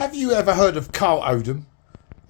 Have you ever heard of Carl Odom?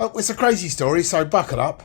It's a crazy story, so buckle up.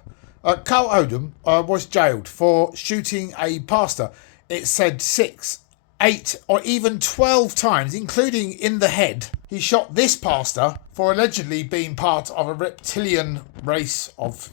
Carl Odom was jailed for shooting a pastor. It said 6, 8 or even 12 times, including in the head. He shot this pastor for allegedly being part of a reptilian race of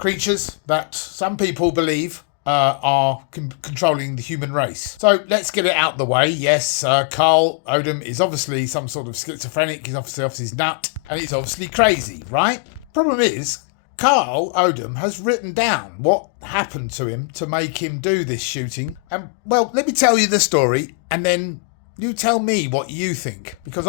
creatures that some people believe are controlling the human race. So let's get it out the way. Yes, Carl Odom is obviously some sort of schizophrenic. He's obviously off his nut, and he's obviously crazy, right? Problem is, Carl Odom has written down what happened to him to make him do this shooting. And, well, let me tell you the story, and then you tell me what you think. Because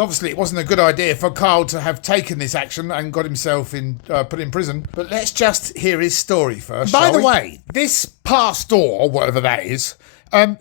obviously it wasn't a good idea for Carl to have taken this action and got himself put in prison. But let's just hear his story first. By the way, this pastor, whatever that is,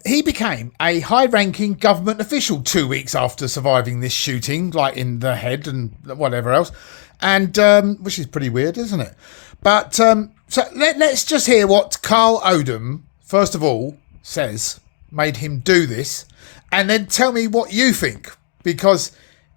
he became a high-ranking government official 2 weeks after surviving this shooting, like in the head and whatever else. And which is pretty weird, isn't it? But so let's just hear what Carl Odom, first of all, says made him do this, and then tell me what you think. Because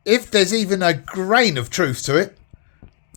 if there's even a grain of truth to it,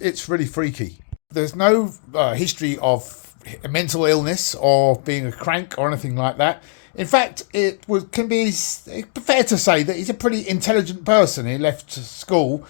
it's really freaky. There's no history of mental illness or being a crank or anything like that. In fact, can be fair to say that he's a pretty intelligent person. He left school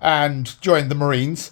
and joined the Marines,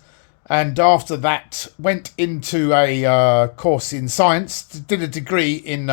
and after that went into a course in science, did a degree in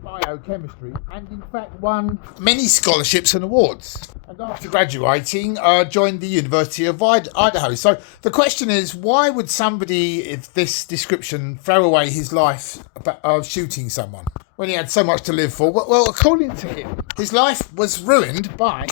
biochemistry, and in fact won many scholarships and awards. And after graduating, joined the University of Idaho. So the question is, why would somebody of this description throw away his life of shooting someone when he had so much to live for? Well, according to him, his life was ruined by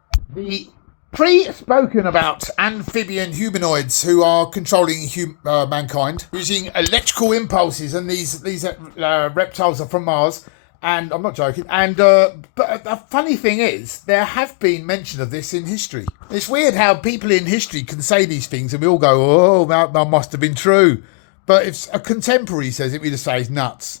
the pre-spoken about amphibian humanoids who are controlling mankind using electrical impulses, and these reptiles are from Mars. And I'm not joking. And but the funny thing is, there have been mention of this in history. It's weird how people in history can say these things, and we all go, "Oh, that must have been true." But if a contemporary says it, we just say he's nuts.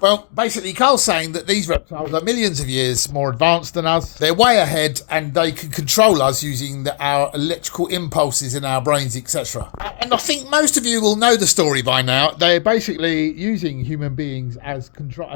Well, basically, Carl's saying that these reptiles are millions of years more advanced than us. They're way ahead, and they can control us using our electrical impulses in our brains, etc. And I think most of you will know the story by now. They're basically using human beings as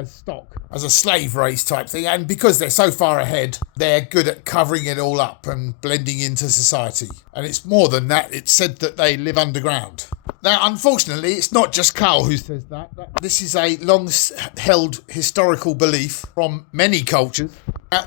stock, as a slave race type thing. And because they're so far ahead, they're good at covering it all up and blending into society. And it's more than that. It's said that they live underground. Now, unfortunately, it's not just Carl who says that. This is a long-held historical belief from many cultures.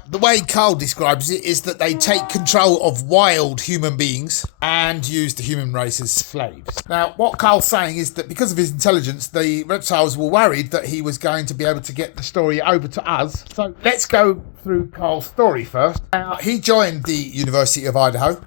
The way Carl describes it is that they take control of wild human beings and use the human race as slaves. Now, what Carl's saying is that because of his intelligence, the reptiles were worried that he was going to be able to get the story over to us. So let's go through Carl's story first. He joined the University of Idaho.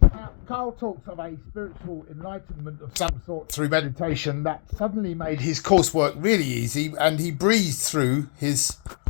Carl talks of a spiritual enlightenment of some sort through meditation that suddenly made his coursework really easy, and he breezed through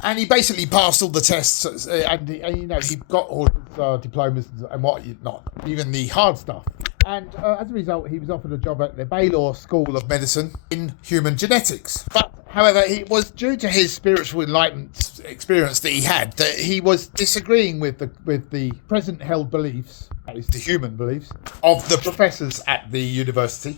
and he basically passed all the tests, and he got all his diplomas and what not, even the hard stuff. And as a result, he was offered a job at the Baylor School of Medicine in human genetics. But however, it was due to his spiritual enlightenment experience that he had that he was disagreeing with the present held beliefs, that is the human beliefs, of the professors at the university.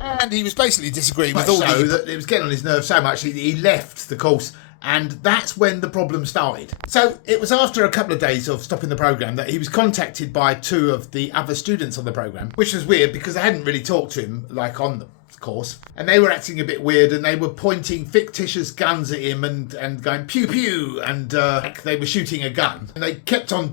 And he was basically disagreeing with all that it was getting on his nerves so much he left the course. And that's when the problem started. So it was after a couple of days of stopping the programme that he was contacted by two of the other students on the programme, which was weird because they hadn't really talked to him like on the course, and they were acting a bit weird, and they were pointing fictitious guns at him and going pew pew, and like they were shooting a gun, and they kept on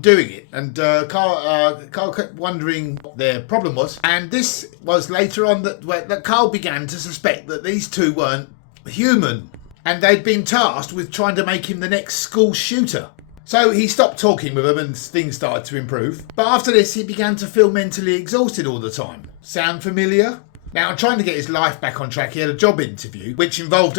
doing it. And Carl kept wondering what their problem was, and this was later on that Carl began to suspect that these two weren't human, and they'd been tasked with trying to make him the next school shooter. So he stopped talking with them and things started to improve. But after this, he began to feel mentally exhausted all the time. Sound familiar? Now, trying to get his life back on track, he had a job interview, which involved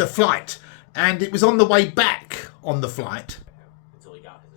a flight. And it was on the way back on the flight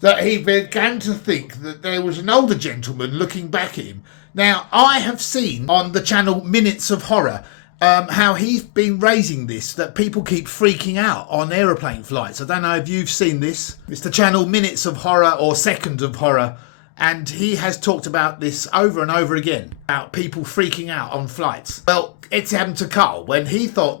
that he began to think that there was an older gentleman looking back at him. Now, I have seen on the channel Minutes of Horror how he's been raising this, that people keep freaking out on aeroplane flights. I don't know if you've seen this. It's the channel Minutes of Horror or Second of Horror. And he has talked about this over and over again, about people freaking out on flights. Well, it's happened to Carl when he thought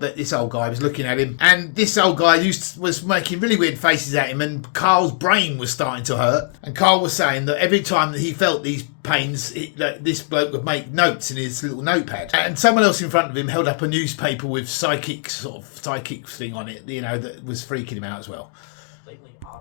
that this old guy was looking at him, and this old guy was making really weird faces at him, and Carl's brain was starting to hurt. And Carl was saying that every time that he felt these pains, this bloke would make notes in his little notepad. And someone else in front of him held up a newspaper with psychic thing on it, that was freaking him out as well.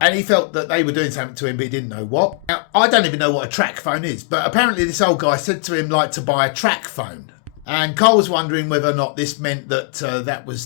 And he felt that they were doing something to him, but he didn't know what. Now, I don't even know what a track phone is, but apparently this old guy said to him, to buy a track phone. And Carl was wondering whether or not this meant that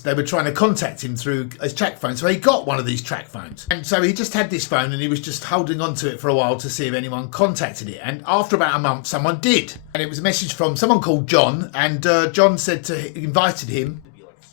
they were trying to contact him through a track phone. So he got one of these track phones. And so he just had this phone and he was just holding on to it for a while to see if anyone contacted it. And after about a month, someone did. And it was a message from someone called John. And John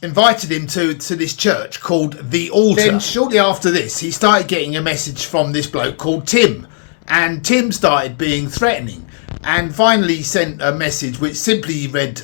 invited him to this church called The Altar. Then shortly after this, he started getting a message from this bloke called Tim. And Tim started being threatening. And finally sent a message which simply read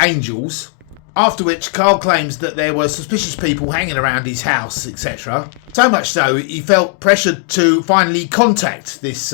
angels. After which Carl claims that there were suspicious people hanging around his house, etc. So much so, he felt pressured to finally contact this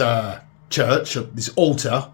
church, this altar.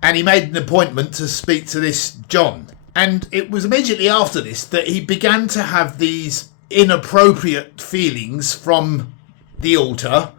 And he made an appointment to speak to this John. And it was immediately after this that he began to have these inappropriate feelings from the altar.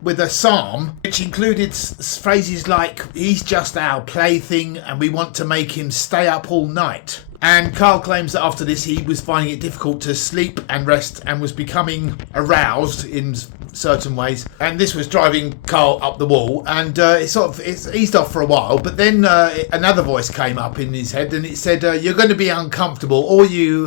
With a psalm which included phrases like, he's just our plaything and we want to make him stay up all night. And Carl claims that after this he was finding it difficult to sleep and rest and was becoming aroused in certain ways, and this was driving Carl up the wall, and it's eased off for a while, but then another voice came up in his head and it said, you're going to be uncomfortable, all you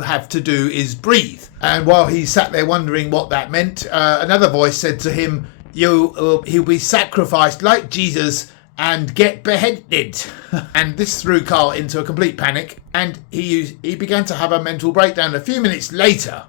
have to do is breathe. And while he sat there wondering what that meant, another voice said to him, he'll be sacrificed like Jesus and get beheaded. And this threw Carl into a complete panic, and he began to have a mental breakdown. A few minutes later,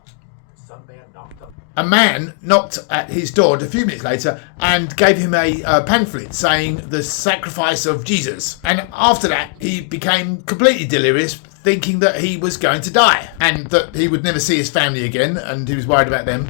a man knocked at his door a few minutes later and gave him a pamphlet saying the sacrifice of Jesus. And after that, he became completely delirious, thinking that he was going to die and that he would never see his family again, and he was worried about them.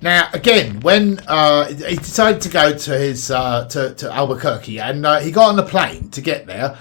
Now, again, when he decided to go to his to Albuquerque, and he got on a plane to get there,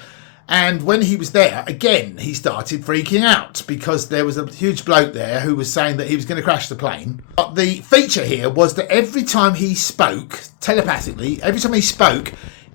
and when he was there, again, he started freaking out because there was a huge bloke there who was saying that he was going to crash the plane. But the feature here was that every time he spoke, telepathically,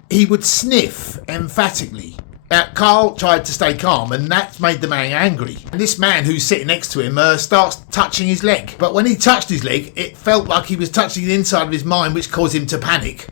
he would sniff emphatically. Now, Carl tried to stay calm, and that made the man angry. And this man who's sitting next to him starts touching his leg. But when he touched his leg, it felt like he was touching the inside of his mind, which caused him to panic.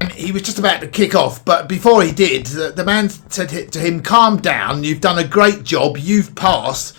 And he was just about to kick off, but before he did, the man said to him, calm down, you've done a great job, you've passed,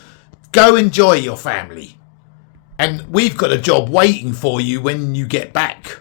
go enjoy your family. And we've got a job waiting for you when you get back.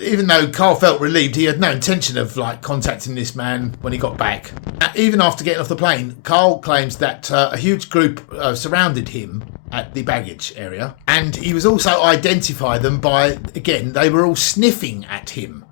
Even though Carl felt relieved, he had no intention of contacting this man when he got back. Even after getting off the plane, Carl claims that a huge group surrounded him at the baggage area, and he was also identified them by, again, they were all sniffing at him.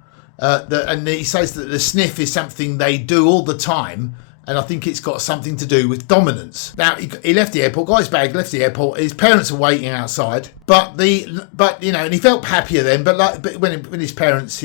And he says that the sniff is something they do all the time, and I think it's got something to do with dominance. Now, he left the airport, got his bag, left the airport. His parents were waiting outside, and he felt happier then. But when he met his parents,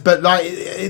but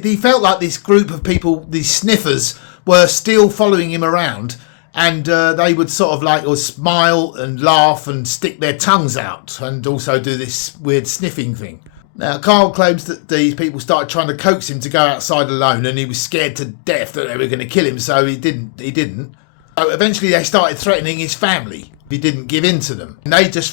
he felt like this group of people, these sniffers, were still following him around, and they would sort of or smile and laugh and stick their tongues out, and also do this weird sniffing thing. Now, Carl claims that these people started trying to coax him to go outside alone, and he was scared to death that they were going to kill him, so he didn't. So eventually they started threatening his family if he didn't give in to them. And they just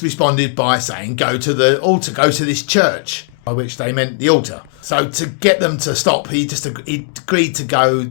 responded by saying, go to the altar, go to this church, by which they meant the altar. So to get them to stop, he agreed to go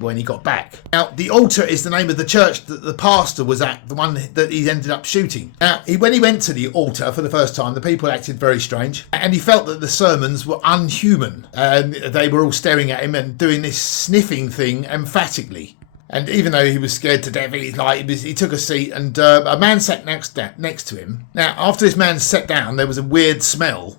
when he got back. Now, the altar is the name of the church that the pastor was at, the one that he ended up shooting. Now, when he went to the altar for the first time, the people acted very strange, and he felt that the sermons were unhuman. They were all staring at him and doing this sniffing thing emphatically. And even though he was scared to death, he took a seat, and a man sat next to him. Now, after this man sat down, there was a weird smell,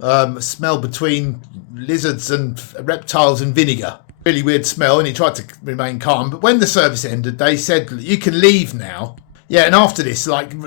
a smell between lizards and reptiles and vinegar. Really weird smell, and he tried to remain calm. But when the service ended, they said, you can leave now. Yeah, and after this,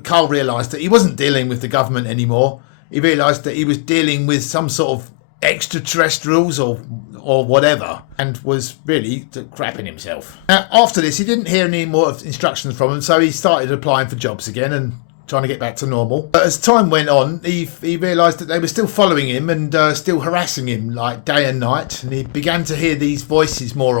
Carl realised that he wasn't dealing with the government anymore. He realised that he was dealing with some sort of extraterrestrials or or whatever, and was really crapping himself. Now, after this, he didn't hear any more instructions from him, so he started applying for jobs again and trying to get back to normal. But as time went on, he realised that they were still following him and still harassing him like day and night, and he began to hear these voices more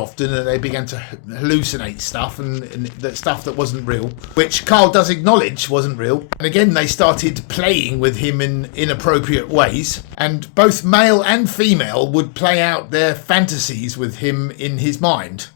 often, and they began to hallucinate stuff and that stuff that wasn't real, which Carl does acknowledge wasn't real. And again, they started playing with him in inappropriate ways, and both male and female would play out their fantasies with him in his mind.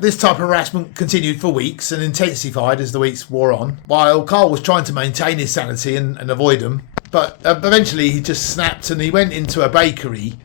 This type of harassment continued for weeks and intensified as the weeks wore on, while Carl was trying to maintain his sanity and avoid them. But eventually he just snapped and he went into a bakery,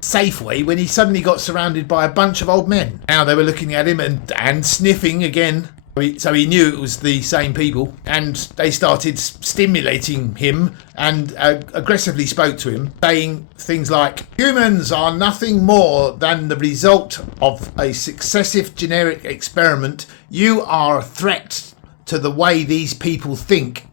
Safeway, when he suddenly got surrounded by a bunch of old men. Now they were looking at him and sniffing again. So he knew it was the same people, and they started stimulating him and aggressively spoke to him, saying things like, "Humans are nothing more than the result of a successive genetic experiment. You are a threat to the way these people think,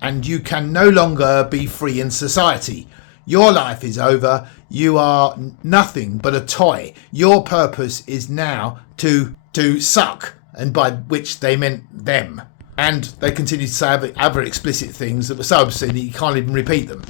and you can no longer be free in society. Your life is over. You are nothing but a toy. Your purpose is now to suck." And by which they meant them. And they continued to say other explicit things that were so obscene that you can't even repeat them.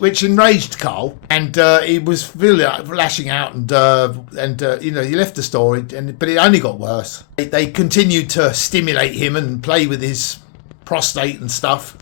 Which enraged Carl, and he was really lashing out, and he left the store, but it only got worse. They continued to stimulate him and play with his prostate and stuff.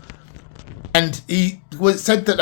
And he said that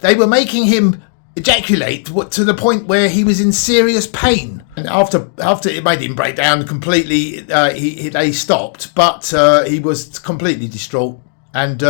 they were making him ejaculate to the point where he was in serious pain. And after it made him break down completely, they stopped, but he was completely distraught, and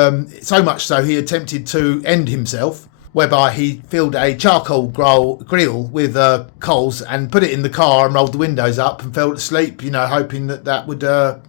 so much so he attempted to end himself, whereby he filled a charcoal grill with coals and put it in the car and rolled the windows up and fell asleep, hoping that would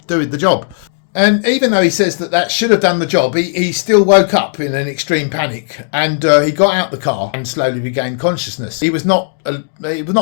do the job. And even though he says that should have done the job, he still woke up in an extreme panic, and he got out the car and slowly regained consciousness. He was not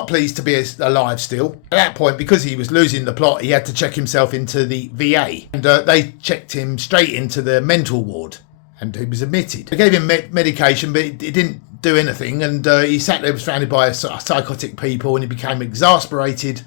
pleased to be alive still. At that point, because he was losing the plot, he had to check himself into the VA, and they checked him straight into the mental ward, and he was admitted. They gave him medication, but it didn't do anything, and he sat there surrounded by psychotic people, and he became exasperated,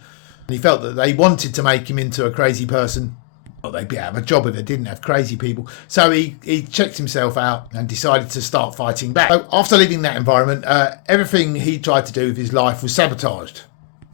and he felt that they wanted to make him into a crazy person. Well, they'd be out of a job if they didn't have crazy people. So he checked himself out and decided to start fighting back. So after leaving that environment, everything he tried to do with his life was sabotaged.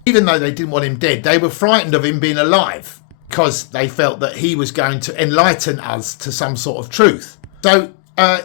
Even though they didn't want him dead, they were frightened of him being alive because they felt that he was going to enlighten us to some sort of truth. So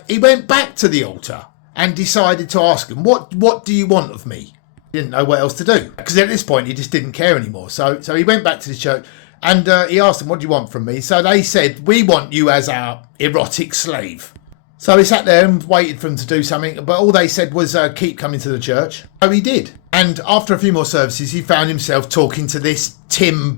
he went back to the altar and decided to ask them, what do you want of me? He didn't know what else to do, because at this point he just didn't care anymore. So he went back to the church. And he asked them, "What do you want from me?" So they said, "We want you as our erotic slave." So he sat there and waited for them to do something, but all they said was keep coming to the church. So he did. And after a few more services, he found himself talking to this Tim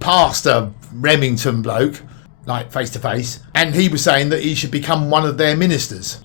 Pastor Remington bloke, like face to face, and he was saying that he should become one of their ministers.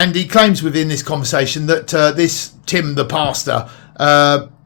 And he claims within this conversation that this Tim the Pastor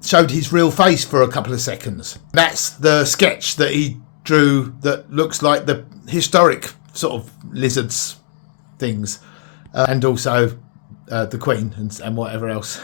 showed his real face for a couple of seconds. That's the sketch that he drew that looks like the historic sort of lizards things, and also the Queen and whatever else.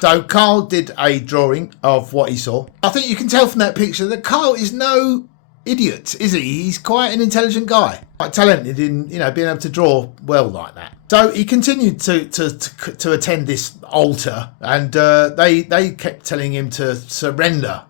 So Carl did a drawing of what he saw. I think you can tell from that picture that Carl is no idiot, is he? He's quite an intelligent guy, quite talented in being able to draw well like that. So he continued to attend this altar, and they kept telling him to surrender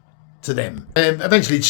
to them. Eventually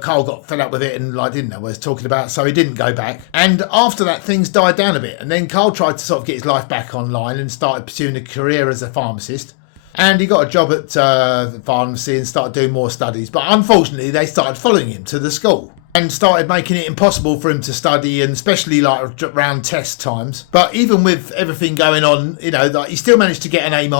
Carl got fed up with it and didn't know what he was talking about, so he didn't go back. And after that, things died down a bit, and then Carl tried to sort of get his life back online and started pursuing a career as a pharmacist. And he got a job at the pharmacy and started doing more studies. But unfortunately, they started following him to the school and started making it impossible for him to study, and especially around test times. But even with everything going on, he still managed to get an A-.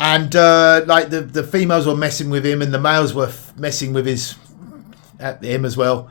And the females were messing with him, and the males were messing with him as well.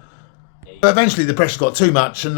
But eventually the pressure got too much, and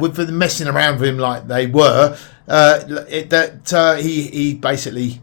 with them messing around with him like they were, he basically...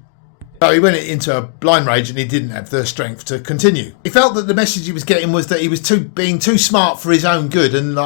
So he went into a blind rage, and he didn't have the strength to continue. He felt that the message he was getting was that he was being too smart for his own good, and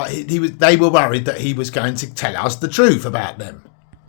they were worried that he was going to tell us the truth about them.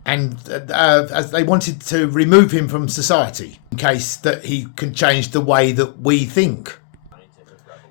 And as they wanted to remove him from society in case that he can change the way that we think.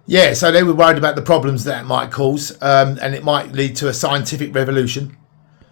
Yeah, so they were worried about the problems that might cause, and it might lead to a scientific revolution.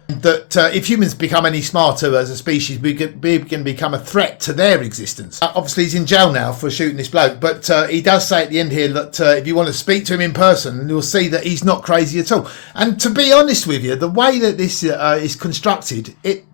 That if humans become any smarter as a species, we can become a threat to their existence. Obviously, he's in jail now for shooting this bloke, but he does say at the end here that if you want to speak to him in person, you'll see that he's not crazy at all. And to be honest with you, the way that this is constructed, it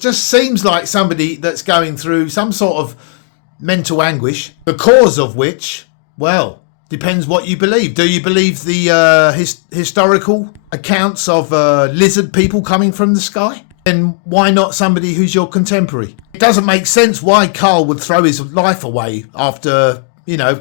just seems like somebody that's going through some sort of mental anguish, the cause of which, well, depends what you believe. Do you believe the historical accounts of lizard people coming from the sky? Then why not somebody who's your contemporary? It doesn't make sense why Carl would throw his life away after,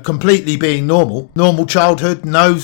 completely being normal childhood, no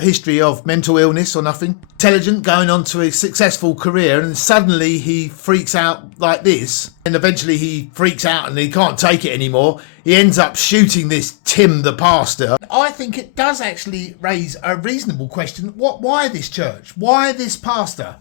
history of mental illness or nothing, intelligent, going on to a successful career, and suddenly he freaks out like this, and eventually he freaks out and he can't take it anymore. He ends up shooting this Tim the pastor. I think it does actually raise a reasonable question. Why this church? Why this pastor?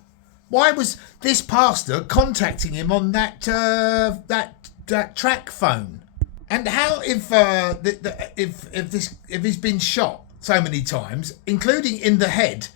Why was this pastor contacting him on that track phone? And how if he's been shot so many times, including in the head,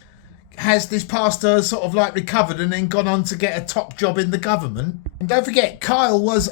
has this pastor sort of like recovered and then gone on to get a top job in the government? And don't forget, Kyle was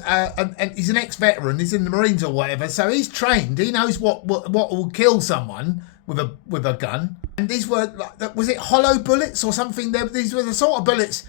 he's an ex-veteran, he's in the Marines or whatever, so he's trained, he knows what will kill someone with a gun. And these were, was it hollow bullets or something? These were the sort of bullets.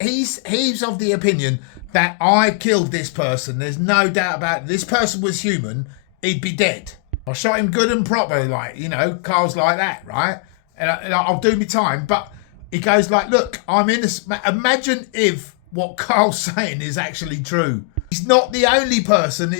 He's of the opinion that I killed this person, there's no doubt about it. This person was human, he'd be dead. I shot him good and proper, Carl's like that, right? And I'll do my time. But he goes like, look, I'm innocent. Imagine if what Carl's saying is actually true. He's not the only person.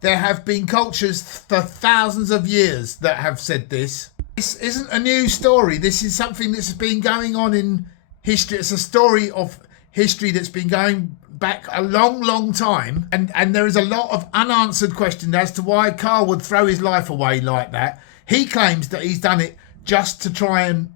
There have been cultures for thousands of years that have said this. This isn't a new story. This is something that's been going on in history. It's a story of history that's been going back a long time, and there is a lot of unanswered questions as to why Carl would throw his life away like that. He claims that he's done it just to try and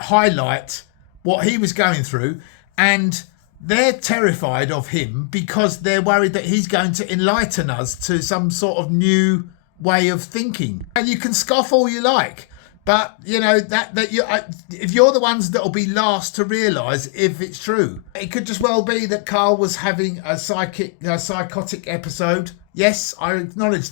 highlight what he was going through, and they're terrified of him because they're worried that he's going to enlighten us to some sort of new way of thinking. And you can scoff all you like, but if you're the ones that will be last to realise if it's true. It could just well be that Carl was having a psychotic episode. Yes, I acknowledge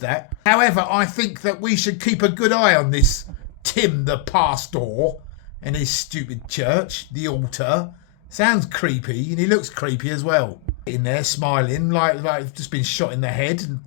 that. However, I think that we should keep a good eye on this Tim the pastor and his stupid church, the altar. Sounds creepy, and he looks creepy as well. In there smiling like just been shot in the head and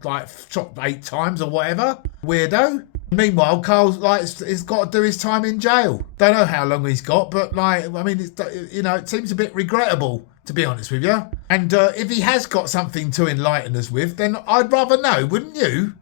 shot 8 times or whatever. Weirdo. Meanwhile, Carl's he's got to do his time in jail. Don't know how long he's got, but it seems a bit regrettable, to be honest with you. And if he has got something to enlighten us with, then I'd rather know, wouldn't you,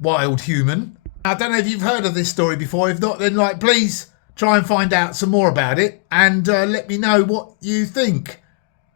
wild human? I don't know if you've heard of this story before. If not, then please try and find out some more about it and let me know what you think,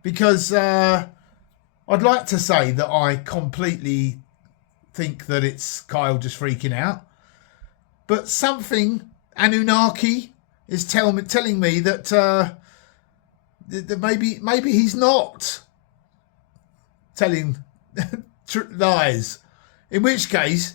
because I'd like to say that I completely think that it's Kyle just freaking out. But something, Anunnaki, is telling me that maybe he's not telling lies. In which case,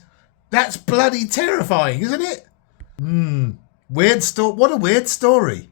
that's bloody terrifying, isn't it? Weird story. What a weird story.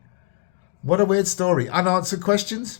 What a weird story. Unanswered questions.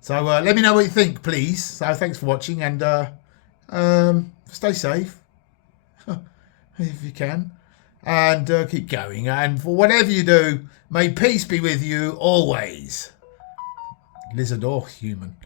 So let me know what you think, please. So thanks for watching, and stay safe. If you can, and keep going, and for whatever you do, may peace be with you always, lizard or human.